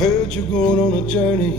heard you're going on a journey,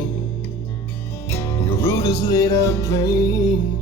and your route is laid out plain.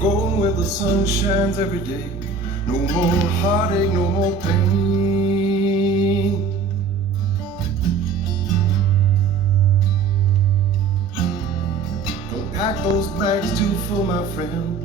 Going where the sun shines every day. No more heartache, no more pain. Don't pack those bags too full, my friend.